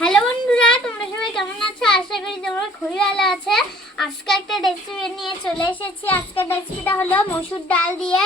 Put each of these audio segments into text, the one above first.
Hello বন্ধুরা, তোমরা সবাই কেমন আছো? আশা করি তোমরা খুবই ভালো আছে। আজকে একটা রেসিপি নিয়ে চলে এসেছি। আজকের রেসিপিটা হলো মসুর ডাল দিয়ে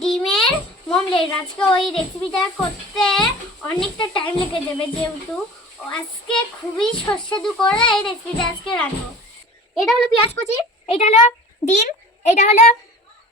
ডিমের অমলেট। আজকে ওই রেসিপিটা করতে অনেকটা টাইম লেগে যাবে, যেহেতু আজকে খুবই সুস্বাদু করে এই রেসিপিটা আজকে রাখবো। এটা হলো পেঁয়াজ কুচি, এটা হলো ডিম, এটা হলো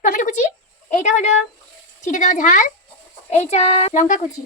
টমেটো কুচি, এটা হলো ছিটে দেওয়া ঝাল, এইটা লঙ্কা কুচি,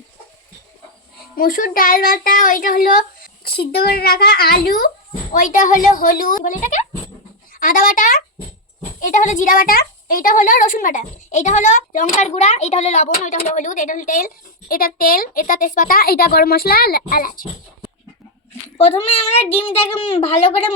মসুর ডাল বাটা, ওইটা হলো সিদ্ধ করে রাখা আলু, ওইটা হলো হলুদ বলে এটাকে আদা বাটা, এটা হলো জিরা বাটা, এইটা হলো রসুন বাটা, এইটা হলো লঙ্কার গুঁড়া, এইটা হলো লবণ, ওইটা হলো হলুদ, এটা হলো তেল, এটা তেজপাতা, এটা গরম মশলা, এলাচ। প্রথমে আমরা ডিমটাকে ভালো করে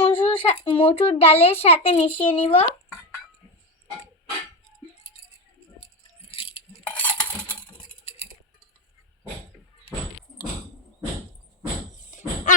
মসুর ডালের সাথে মিশিয়ে নিব।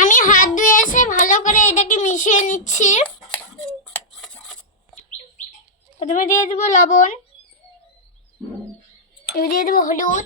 আমি হাত ধুয়ে এসে ভালো করে এটাকে মিশিয়ে নিচ্ছি। প্রথমে দিয়ে দেবো লবণ, এবার দিয়ে দেবো হলুদ,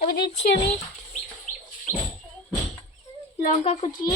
এবার দিচ্ছি আমি লঙ্কা কুচি,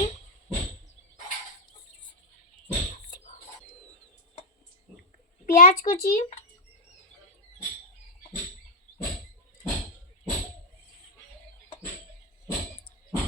পেঁয়াজ কুচি,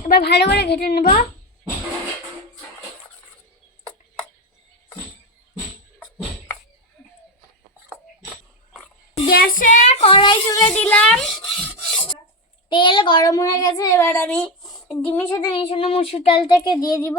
এবার ভালো করে ঘেটে নেব। গ্যাসে কড়াই তুলে দিলাম, তেল গরম হয়ে গেছে। এবার আমি ডিমের সাথে মিশানো মসুর ডালটাকে দিয়ে দিব।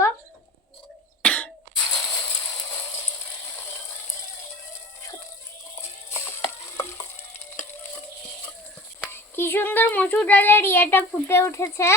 কি সুন্দর মসুর ডালের ইয়েটা ফুটে উঠেছে।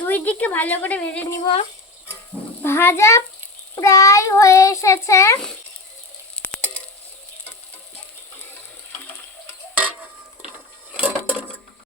দুই দিকে ভালো করে ভেজে নিব। ভাজা প্রায় হয়ে এসেছে।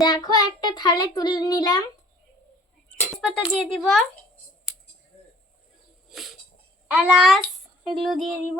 দেখো, একটা থালে তুলে নিলাম, তেজপাতা দিয়ে দিব, এলাচ এগুলো দিয়ে দিব,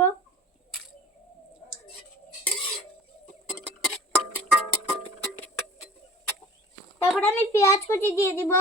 তারপর আমি পেঁয়াজ কুচি দিয়ে দিব,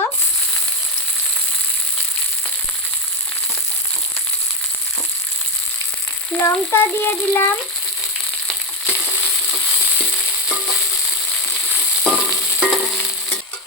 লঙ্কা দিয়ে দিলাম,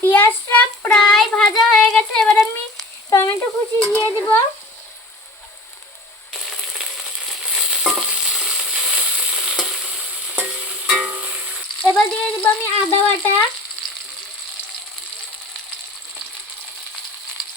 পেঁয়াজটা প্রায় ভাজা হয়ে গেছে। এবার আমি টমেটো কুচি দিয়ে দিব, এবার দিয়ে দিব আমি আদা বাটা,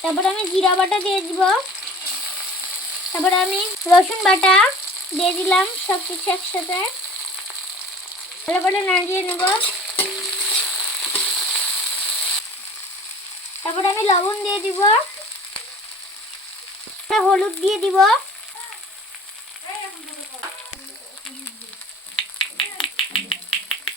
তারপর আমি জিরা বাটা দিয়ে দিব, তারপর আমি রসুন বাটা দিয়ে দিলাম। সব কিছু একসাথে ভালো করে নাড়িয়ে নেব। তারপর আমি লবণ দিয়ে দিব, হলুদ দিয়ে দিব,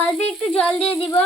অল্প একটু জল দিয়ে দিব।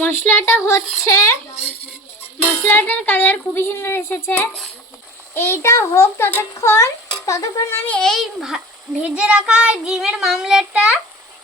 মশলাটা হচ্ছে, মশলাটার কালার খুবই সুন্দর এসেছে। এইটা হোক ততক্ষণ আমি এই ভেজে রাখা ডিমের মামলেটটা,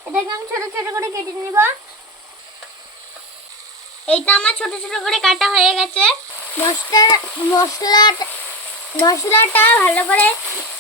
এটাকে আমি ছোট ছোট করে কেটে নিব। এইটা আমার ছোট ছোট করে কাটা হয়ে গেছে। মশলাটা ভালো করে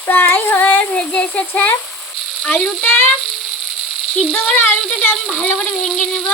ফ্রাই হয়ে ভেজে এসেছে। আলুটা সিদ্ধ করে আলুটাকে আমি ভালো করে ভেঙে নেব।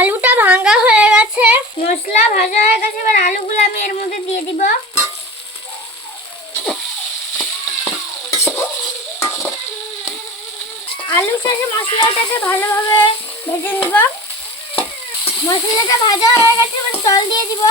আলুটা ভাঙা হয়ে গেছে, মশলা ভাজা হয়ে গেছে। এবার আলুগুলো আমি এর মধ্যে দিয়ে দিব। আলুর সাথে মশলাটাকে ভালোভাবে ভেজে নিব। মশলাটা ভাজা হয়ে গেছে, এবার জল দিয়ে দিব।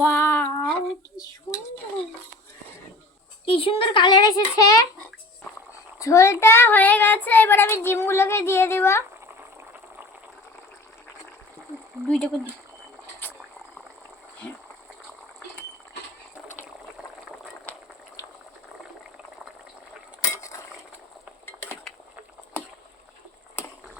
ওয়াও, কি সুন্দর! কি সুন্দর কালার এসেছে। ঝোলটা হয়ে গেছে, এবার আমি ডিমগুলোকে দিয়ে দিব। দুইটা করে দিই।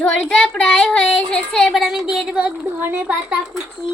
ঝোলটা প্রায় হয়ে এসেছে, এবার আমি দিয়ে দেব ধনে পাতা কুচি।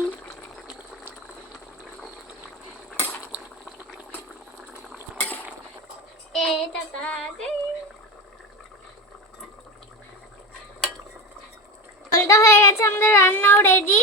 ঝোলটা হয়ে গেছে, আমাদের রান্নাও রেডি।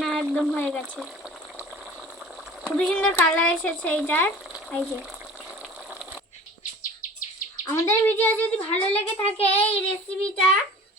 না একদম হয়ে গেছে, খুবই সুন্দর কালার এসেছে এইটার। এই যে আমাদের ভিডিও যদি ভালো লেগে থাকে, এই রেসিপিটা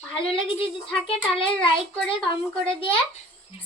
ভালো লেগে যদি থাকে, তাহলে লাইক করে কমেন্ট করে দিয়ে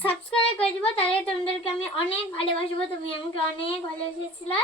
সাবস্ক্রাইব করে দিব। তাহলে তোমাদেরকে আমি অনেক ভালোবাসবো, তুমি আমাকে অনেক ভালোবেসেছিলে,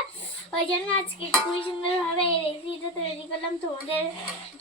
ওই জন্য আজকে খুবই সুন্দরভাবে এই রেসিপিটা তৈরি করলাম তোমাদের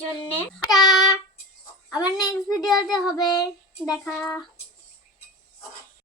জন্যে। আবার নেক্সট ভিডিওতে হবে দেখা।